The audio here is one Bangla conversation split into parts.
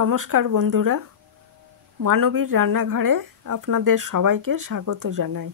নমস্কার বন্ধুরা, মানবীর রান্নাঘরে আপনাদের সবাইকে স্বাগত জানাই।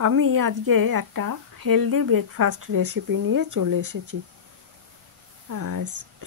আমি আজকে একটা হেলদি ব্রেকফাস্ট রেসিপি নিয়ে চলে এসেছি।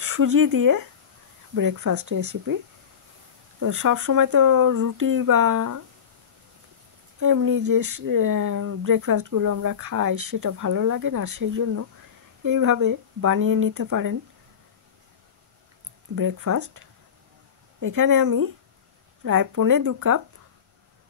সুজি দিয়ে ব্রেকফাস্ট রেসিপি। তো সবসময় তো রুটি বা এমনি যে ব্রেকফাস্টগুলো আমরা খাই সেটা ভালো লাগে না, সেই জন্য এইভাবে বানিয়ে নিতে পারেন ব্রেকফাস্ট। এখানে আমি প্রায় 1.25 কাপ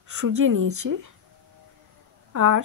সুজি নিয়েছি আর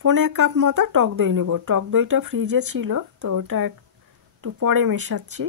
1.25 কাপ মতো টক দই নেব। টক দইটা ফ্রিজে ছিল, তো ওটা একটু পরে মেশাচ্ছি।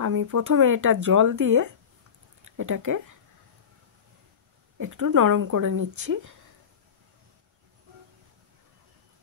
আমি প্রথমে এটা জল দিয়ে এটাকে একটু নরম করে নিচ্ছি।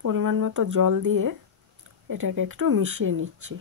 পরিমাণ মতো জল দিয়ে এটাকে একটু মিশিয়ে নিচ্ছি।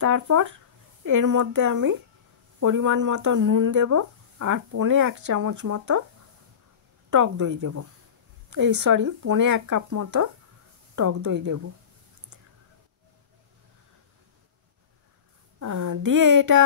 তারপর এর মধ্যে আমি পরিমাণ মতো নুন দেব আর 1.25 চামচ মতো টক দই দেব। 1.25 কাপ মতো টক দই দেব। দিয়ে এটা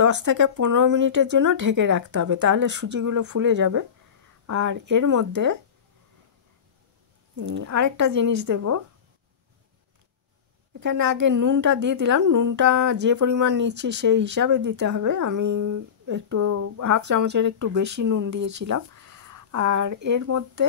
10 থেকে 15 মিনিটের জন্য ঢেকে রাখতে হবে, তাহলে সুজিগুলো ফুলে যাবে। আর এর মধ্যে আরেকটা জিনিস দেব। এখানে আগে নুনটা দিয়ে দিলাম, নুনটা যে পরিমাণ নিচ্ছি সেই হিসাবে দিতে হবে। আমি একটু 1/2 চামচের একটু বেশি নুন দিয়েছিলাম। আর এর মধ্যে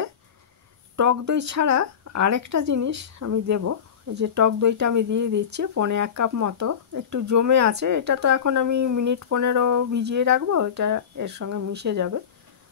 টক দই ছাড়া আরেকটা জিনিস আমি দেব। এই যে টক দইটা আমি দিয়ে দিচ্ছি 1.25 কাপ মতো, একটু জমে আছে। এটা তো এখন আমি মিনিট 15 ভিজিয়ে রাখবো, এটা এর সঙ্গে মিশে যাবে,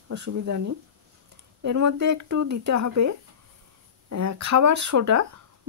অসুবিধা নেই। এর মধ্যে একটু দিতে হবে খাবার সোডা,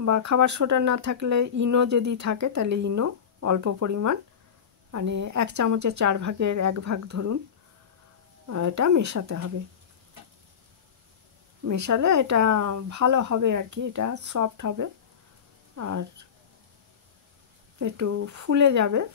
বা খাবার সোডা না থাকলে ইনো যদি থাকে তাহলে ইনো অল্প পরিমাণ, মানে 1 চামচের 4 ভাগের 1 ভাগ ধরুন, এটা মেশাতে হবে। মেশালে এটা ভালো হবে আর কি, এটা সফট হবে আর একটু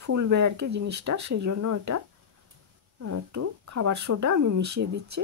ফুলবে আর কি জিনিসটা, সেই জন্য এটা একটু খাবার সোডা আমি মিশিয়ে দিচ্ছি।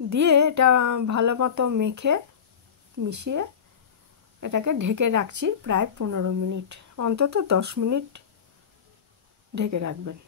দিয়ে এটা ভালো মতো মিশিয়ে এটাকে ঢেকে রাখছি প্রায় 15 মিনিট, অন্তত 10 মিনিট ঢেকে রাখবেন।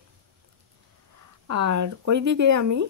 আর ওইদিকে আমি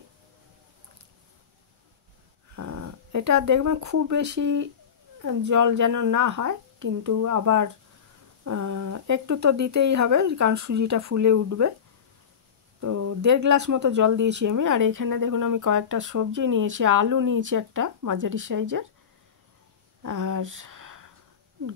এটা দেখবেন খুব বেশি জল যেন না হয়, কিন্তু আবার একটু তো দিতেই হবে কারণ সুজিটা ফুলে উঠবে। তো 1.5 গ্লাস মতো জল দিয়েছি আমি। আর এখানে দেখুন আমি কয়েকটা সবজি নিয়েছি। আলু নিয়েছি একটা মাঝারি সাইজের, আর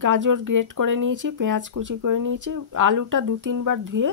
গাজর গ্রেট করে নিয়েছি, পেঁয়াজ কুচি করে নিয়েছি। আলুটা 2-3 বার ধুয়ে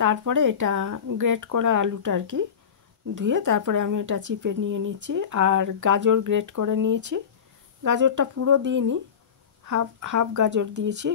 তারপরে এটা গ্রেট করা আলুটা আর কি ধুয়ে তারপরে আমি এটা চিপে নিয়ে নিচ্ছি। আর গাজর গ্রেট করে নিয়েছি, গাজরটা পুরো দিইনি, হাফ গাজর দিয়েছি।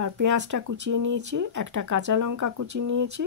আর পেঁয়াজটা কুচিয়ে নিয়েছি, একটা কাঁচা লঙ্কা কুচিয়ে নিয়েছি,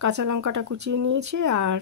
কাঁচা লঙ্কাটা কুচিয়ে নিয়েছি। আর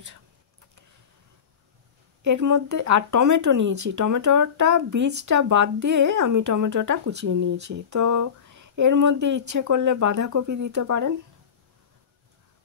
এর মধ্যে আর টমেটো নিয়েছি, টমেটোটা বীজটা বাদ দিয়ে আমি টমেটোটা কুচিয়ে নিয়েছি। তো এর মধ্যে ইচ্ছে করলে বাঁধাকপি দিতে পারেন,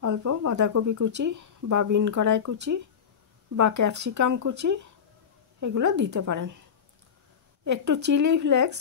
অল্প বাঁধাকপি কুচি বা বিন কড়াই কুচি বা ক্যাপসিকাম কুচি, এগুলো দিতে পারেন। একটু চিলি ফ্লেক্স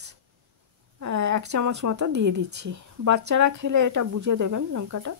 1 চামচ মতো দিয়ে দিচ্ছি। বাচ্চারা খেলে এটা বুঝে দেবেন লঙ্কাটা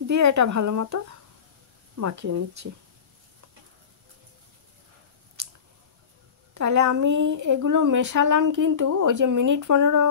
দিয়ে। এটা ভালো মতো মাখিয়ে নিচ্ছি। তাহলে আমি এগুলো মেশালাম, কিন্তু ওই যে মিনিট 15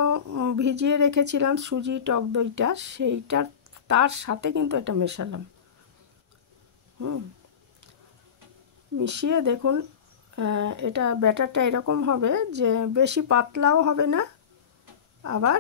ভিজিয়ে রেখেছিলাম সুজি টক দইটা, সেইটার তার সাথে কিন্তু এটা মেশালাম। মিশিয়ে দেখুন এটা ব্যাটারটা এরকম হবে যে বেশি পাতলাও হবে না, আবার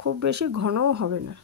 খুব বেশি ঘনও হবে না।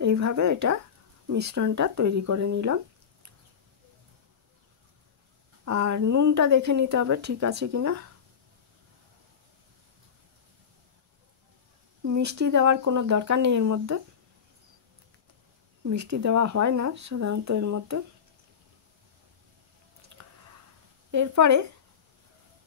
এইভাবে এটা মিশ্রণটা তৈরি করে নিলাম। আর নুনটা দেখে নিতে হবে ঠিক আছে কিনা। মিষ্টি দেওয়ার কোনো দরকার নেই, এর মধ্যে মিষ্টি দেওয়া হয় না সাধারণত এর মধ্যে। এরপরে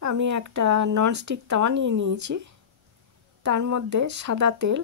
আমি একটা ননস্টিক তাওয়া নিয়ে নিয়েছি, তার মধ্যে সাদা তেল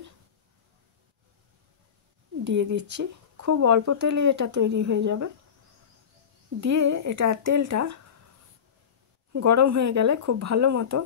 দিয়ে দিচ্ছি। খুব অল্প তেলেই এটা তৈরি হয়ে যাবে। দিয়ে এটা তেলটা গরম হয়ে গেলে খুব ভালো মতো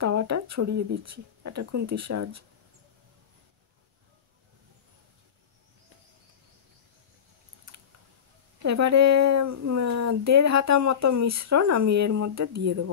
তাওয়াটা ছড়িয়ে দিচ্ছি একটা খুন্তির সাহায্যে। এবারে 1.5 হাতা মতো মিশ্রণ আমি এর মধ্যে দিয়ে দেব।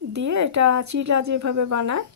দিয়ে এটা চিলা যেভাবে বানায়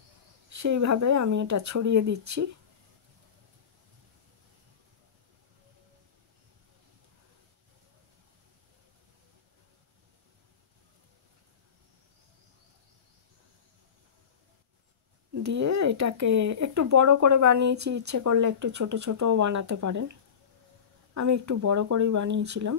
সেইভাবে আমি এটা ছড়িয়ে দিচ্ছি। দিয়ে এটাকে একটু বড় করে বানিয়েছি, ইচ্ছে করলে একটু ছোট ছোটও বানাতে পারেন, আমি একটু বড় করেই বানিয়েছিলাম।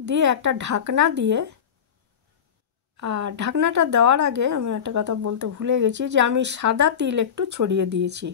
দিয়ে একটা ঢাকনা দিয়ে, আর ঢাকনাটা দেওয়ার আগে আমি একটা কথা বলতে ভুলে গেছি যে আমি সাদা তিল একটু ছড়িয়ে দিয়েছি।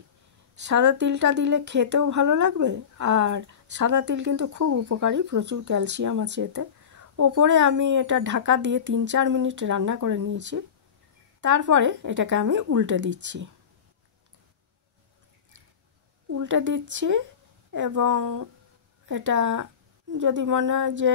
সাদা তিলটা দিলে খেতেও ভালো লাগবে, আর সাদা তিল কিন্তু খুব উপকারী, প্রচুর ক্যালসিয়াম আছে এতে। ওপরে আমি এটা ঢাকা দিয়ে 3-4 মিনিট রান্না করে নিয়েছি। তারপরে এটাকে আমি উল্টে দিচ্ছি এবং এটা যদি মনে হয় যে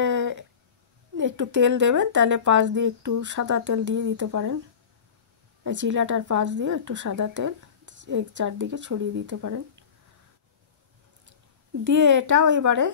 একটু তেল দেবেন তাহলে পাশ দিয়ে একটু সাদা তেল দিয়ে দিতে পারেন। এই চিলাটার পাশ দিয়ে একটু সাদা তেল এই চারদিকে ছড়িয়ে দিতে পারেন। দিয়ে এটাও এবারে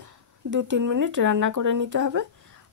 2-3 মিনিট রান্না করে নিতে হবে।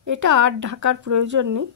এটা আর ঢাকার প্রয়োজন নেই।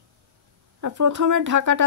প্রথমে ঢাকাটা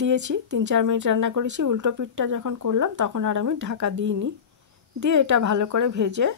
দিয়েছি, 3-4 মিনিট রান্না করেছি, উল্টো পিঠটা যখন করলাম তখন আর আমি ঢাকা দিইনি। দিয়ে এটা ভালো করে ভেজে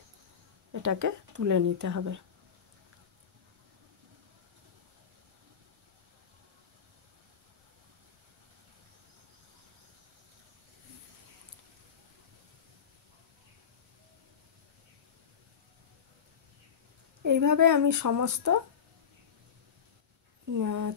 এটাকে তুলে নিতে হবে। এইভাবে আমি সমস্ত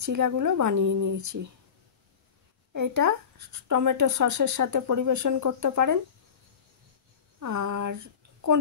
চিলাগুলো বানিয়ে নিয়েছি। এটা টমেটো সসের সাথে পরিবেশন করতে পারেন, আর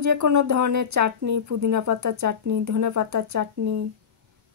যে কোনো ধরনের চাটনি, পুদিনা পাতার চাটনি, ধনে পাতার চাটনি,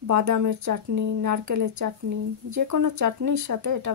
বাদামের চাটনি, নারকেলের চাটনি, যে কোনো চাটনির সাথে এটা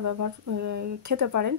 খেতে পারেন।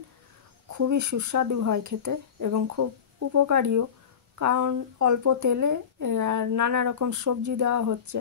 খুবই সুস্বাদু হয় খেতে এবং খুব উপকারীও, কারণ অল্প তেলে আর নানা রকম সবজি দেওয়া হচ্ছে।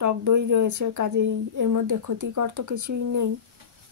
টক দই রয়েছে, কাজেই এর মধ্যে ক্ষতিকর তো কিছুই নেই,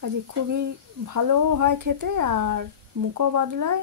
কাজে খুবই ভালোও হয় খেতে, আর মুখও বদলায়,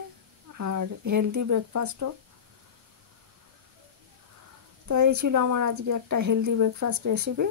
আর হেলদি ব্রেকফাস্টও। তো এই ছিল আমার আজকে একটা হেলদি ব্রেকফাস্ট রেসিপি।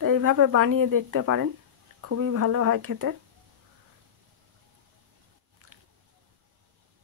তো এইভাবে বানিয়ে দেখতে পারেন, খুবই ভালো হয় খেতে।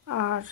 আর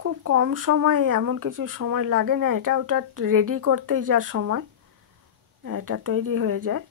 খুব কম সময়ে, এমন কিছু সময় লাগে না, এটা ওটা রেডি করতেই যা সময়, এটা তৈরি হয়ে যায়।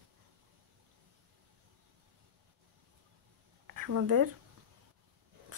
আমাদের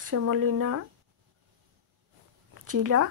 সেমোলিনা চিলা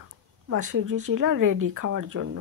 বা সুজি চিলা রেডি খাওয়ার জন্য।